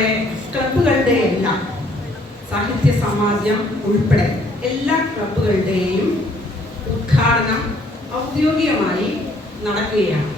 നമ്മുടെ ക്ലബുകളുടെ എല്ലാം സാഹിത്യ സമാജം ഉൾപ്പെടെ എല്ലാ ക്ലബുകളുടെയും ഉദ്ഘാടനം ഔദ്യോഗികമായി നടക്കുകയാണ്.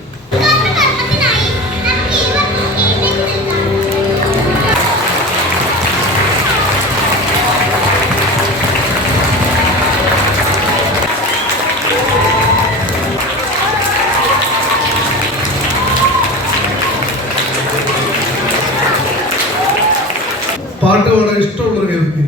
പാട്ട് വളരെ ഇഷ്ടമുള്ളൊരു കേൾക്കി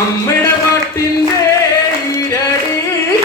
അമ്മയുടെ പാട്ടിന്റെ ഇരടി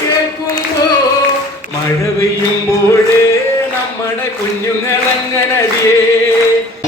കേൾക്കുമ്പോ മഴ പെയ്യുമ്പോഴേ നമ്മുടെ കുഞ്ഞുങ്ങളങ്ങനടിയേ.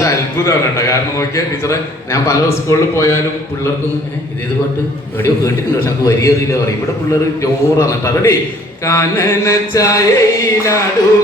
അത്ഭുതമാണ് കേട്ടോ. കാരണം നോക്കിയാൽ ടീച്ചറെ, ഞാൻ പല സ്കൂളിൽ പോയാലും പിള്ളേർക്കൊന്നും ഇതേത് പാട്ട് എവിടെയോ കേട്ടിട്ടുണ്ട്, പക്ഷെ നമുക്ക് വരിയറിയില്ല പറയും. ഇവിടെ പിള്ളേർ ജോറാണ് കേട്ടോ. റെഡി? കാനന ചായയിലടുമിക്കാൻ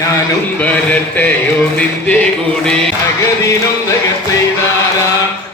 ഞാനും വരട്ടെയോ നിന്റെ കൂടെ, അകതിനും തകത്തെയ്താരാ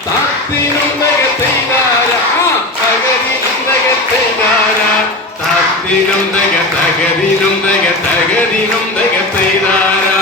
താത്തിനും തകത്തെയ്താരാ, അകതിനും തകത്തെയ്താരാ താത്തിനും തകതകതിനും തകതകതിനും തകത്തെയ്താരാ.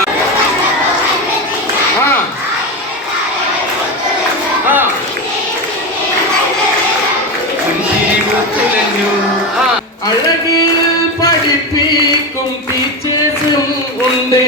അഴകിൽ പഠിപ്പിക്കും ടീച്ചേഴ്സും ഉണ്ട്,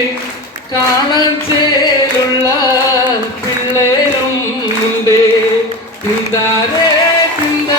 കാണാൻ ചേലുള്ള പിള്ളേരും ഉണ്ട്. ചിന്താരേ ചിന്ത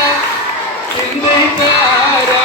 ചിന്താരാ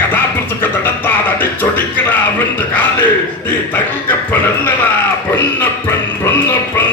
കഥാപ്രസംഗം നടത്താൻ അടിച്ചൊടിക്കണ അവന്റെ കാല് ഈ തങ്കപ്പനല്ലടാ പൊന്നപ്പൻ പൊന്നപ്പൻ.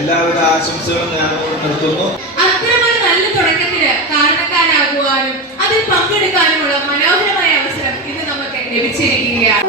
എല്ലാവിധ ആശംസകളും ഞാൻ നിർത്തുന്നു. അത്തരമൊരു നല്ല തുടക്കത്തിന് കാരണക്കാരാകുവാനും അതിൽ പങ്കെടുക്കാനുമുള്ള മനോഹരമായ അവസരം ഇന്ന് നമുക്ക് ലഭിച്ചിരിക്കുകയാണ്.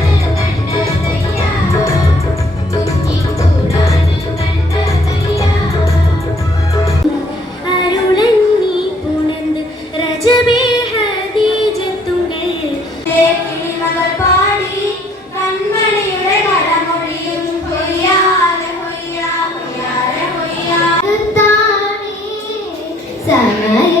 Sana